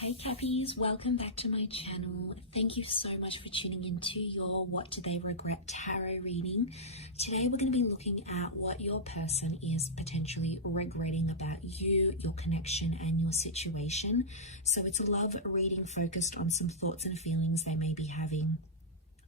Hey Cappies, welcome back to my channel. Thank you so much for tuning into your What Do They Regret tarot reading. Today we're going to be looking at what your person is potentially regretting about you, your connection and your situation. So it's a love reading focused on some thoughts and feelings they may be having.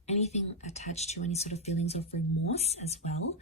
Anything attached to any sort of feelings of remorse as well.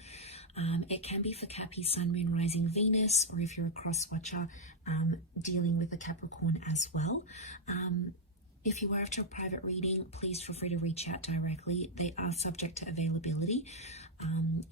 It can be for Cappy, Sun, Moon, Rising, Venus, or if you're a cross watcher, dealing with a Capricorn as well. If you are after a private reading, please feel free to reach out directly. They are subject to availability.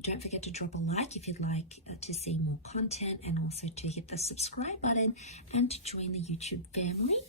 Don't forget to drop a like if you'd like to see more content, and also to hit the subscribe button and to join the YouTube family.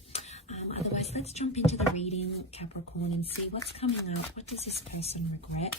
Otherwise, let's jump into the reading, Capricorn, and see what's coming up. What does this person regret?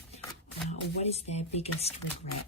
Or what is their biggest regret?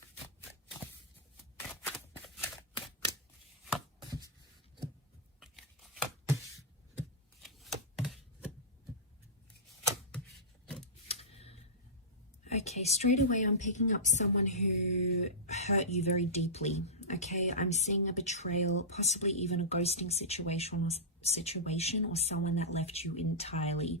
Okay, straight away I'm picking up someone who hurt you very deeply. Okay, I'm seeing a betrayal, possibly even a ghosting situation or someone that left you entirely.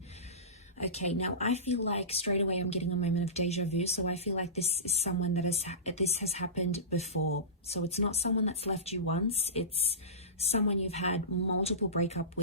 Okay, now I feel like straight away I'm getting a moment of deja vu. So I feel like this is someone that has happened before. So it's not someone that's left you once. It's someone you've had multiple breakups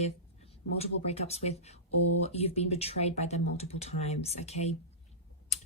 with, or you've been betrayed by them multiple times. Okay.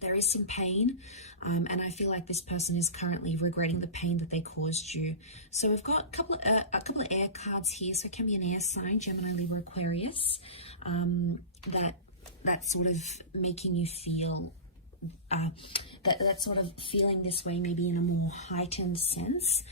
There is some pain, and I feel like this person is currently regretting the pain that they caused you. So we've got a couple of air cards here. So it can be an air sign, Gemini, Libra, Aquarius, that's sort of making you feel that sort of feeling this way, maybe in a more heightened sense.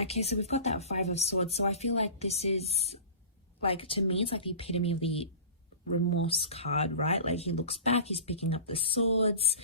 Okay, so we've got that Five of Swords. So I feel like this is, like, to me, it's like the epitome of the remorse card, right? Like, he looks back, he's picking up the swords.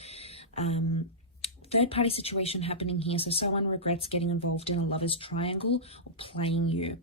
Third party situation happening here. So someone regrets getting involved in a lover's triangle or playing you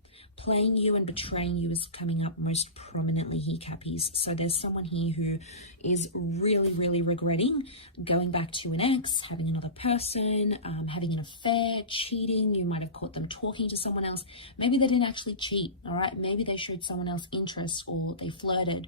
and betraying you is coming up most prominently here, Cappies. So there's someone here who is really regretting going back to an ex, having another person, having an affair, cheating. You might have caught them talking to someone else. Maybe they didn't actually cheat, all right? Maybe they showed someone else interest, or they flirted.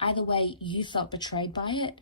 Either way, you felt betrayed by it.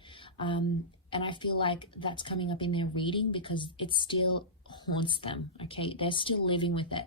And I feel like that's coming up in their reading because it still haunts them, okay? They're still living with it.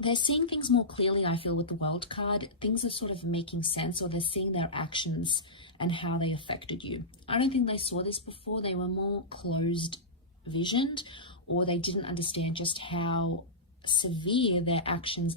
They're seeing things more clearly, I feel, with the World card. Things are sort of making sense, or they're seeing their actions and how they affected you. I don't think they saw this before. They were more closed visioned, or they didn't understand just how severely their actions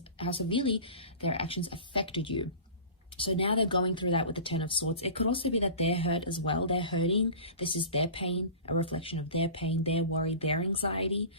affected you. So now they're going through that with the Ten of Swords. It could also be that they're hurt as well. They're hurting. This is their pain, a reflection of their pain, their worry, their anxiety.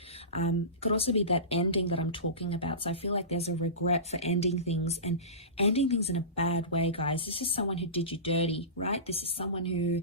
Could also be that ending that I'm talking about. So I feel like there's a regret for ending things, and ending things in a bad way, guys. This is someone who did you dirty, right? This is someone who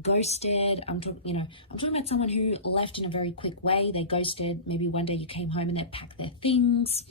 ghosted. I'm talking about someone who left in a very quick way. They ghosted. Maybe one day you came home and they packed their things.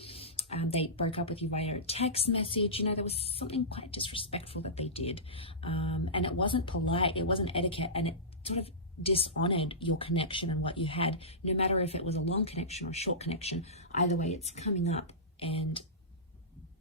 They broke up with you via a text message. You know, there was something quite disrespectful that they did. And it wasn't polite, it wasn't etiquette, and it sort of dishonored your connection and what you had, no matter if it was a long connection or a short connection. Either way, it's coming up. And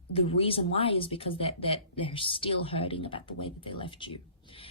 the reason why is because they're still hurting about the way that they left you.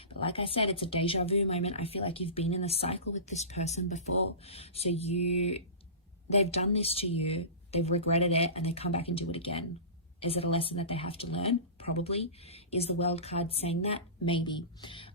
But like I said, it's a deja vu moment. I feel like you've been in a cycle with this person before. So they've done this to you. They've regretted it, and they come back and do it again. Is it a lesson that they have to learn? Probably. Is the World card saying that? Maybe.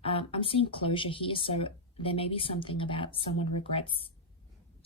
I'm seeing closure here, so there may be something about someone regrets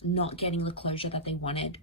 not getting the closure that they wanted.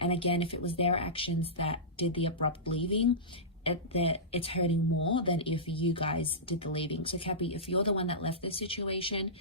And again, if it was their actions that did the abrupt leaving, it's hurting more than if you guys did the leaving. So Cappy, if you're the one that left this situation,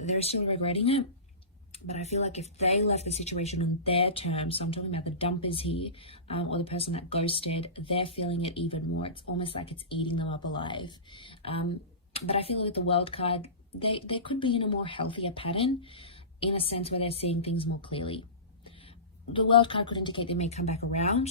they're still regretting it. But I feel like if they left the situation on their terms, so I'm talking about the dumpers here, or the person that ghosted, they're feeling it even more. It's almost like it's eating them up alive. But I feel like with the World card, they could be in a more healthier pattern, in a sense where they're seeing things more clearly. The World card could indicate they may come back around.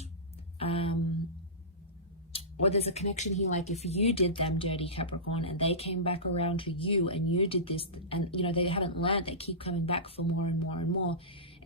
Or there's a connection here, like if you did them dirty, Capricorn, and they came back around to you and you did this, and you know, they haven't learned, they keep coming back for more and more and more.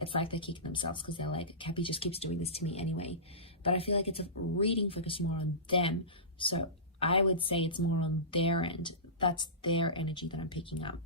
it's like they're kicking themselves because they're like, Cappy just keeps doing this to me anyway. But I feel like it's a reading focused more on them. So I would say it's more on their end. That's their energy that I'm picking up.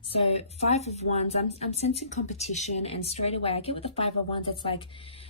So 5 of Wands, I'm sensing competition, and straight away I get with the 5 of Wands, it's like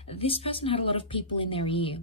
this person had a lot of people in their ear.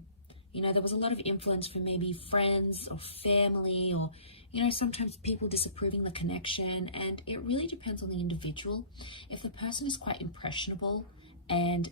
You know, there was a lot of influence from maybe friends or family, or, you know, sometimes people disapproving the connection, and it really depends on the individual. If the person is quite impressionable and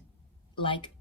like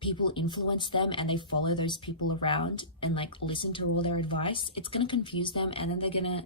people influence them and they follow those people around and like listen to all their advice, it's going to confuse them, and then they're going to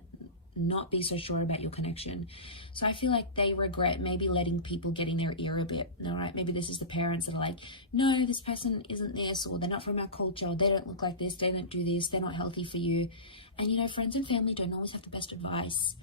not be so sure about your connection. So I feel like they regret maybe letting people get in their ear a bit. All right, maybe this is the parents that are like, no, this person isn't this, or they're not from our culture, or they don't look like this, they don't do this, they're not healthy for you. And you know, friends and family don't always have the best advice,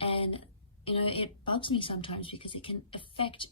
and you know, it bugs me sometimes because it can affect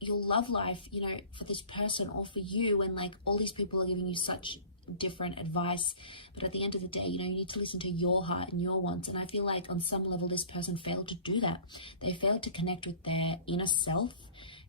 your love life, you know, for this person or for you, when like all these people are giving you such different advice. But at the end of the day, you know, you need to listen to your heart and your wants. And I feel like on some level this person failed to do that. They failed to connect with their inner self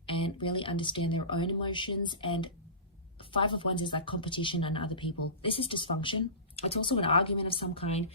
and really understand their own emotions. And 5 of Wands is like competition on other people. This is dysfunction. It's also an argument of some kind.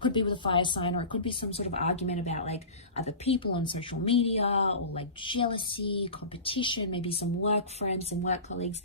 Could be with a fire sign, or it could be some sort of argument about like other people on social media, or like jealousy, competition, maybe some work friends and work colleagues.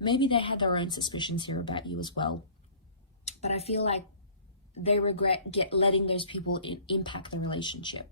Maybe they had their own suspicions here about you as well. But I feel like they regret letting those people impact the relationship.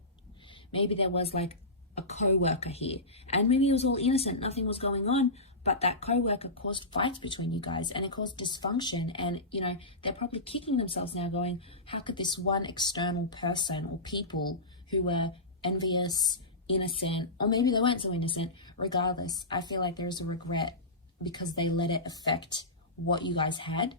Maybe there was like a co-worker here, and maybe it was all innocent, nothing was going on, but that co-worker caused fights between you guys, and it caused dysfunction. And you know, they're probably kicking themselves now going, how could this one external person or people who were envious, innocent, or maybe they weren't so innocent, regardless, I feel like there's a regret because they let it affect what you guys had.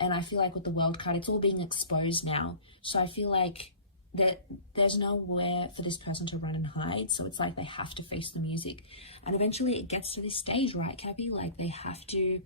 And I feel like with the World card, it's all being exposed now. So I feel like that there's nowhere for this person to run and hide. So it's like they have to face the music. And eventually it gets to this stage, right, Cappy? Like they have to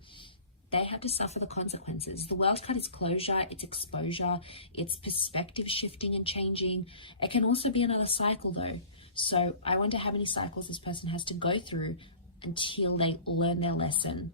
suffer the consequences. The World card is closure, it's exposure, it's perspective shifting and changing. It can also be another cycle though. So I wonder how many cycles this person has to go through until they learn their lesson.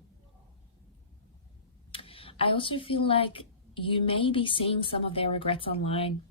I also feel like you may be seeing some of their regrets online.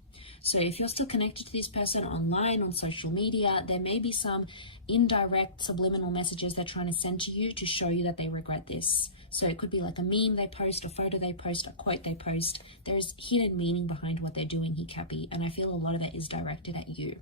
So if you're still connected to this person online, on social media, there may be some indirect subliminal messages they're trying to send to you to show you that they regret this. So it could be like a meme they post, a photo they post, a quote they post. There's hidden meaning behind what they're doing here, Cappy, and I feel a lot of it is directed at you.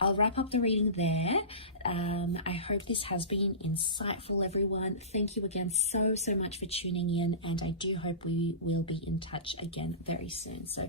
I'll wrap up the reading there. I hope this has been insightful, everyone. Thank you again so much for tuning in, and I do hope we will be in touch again very soon. So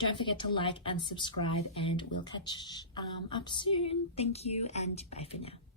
don't forget to like and subscribe, and we'll catch up soon. Thank you, and bye for now.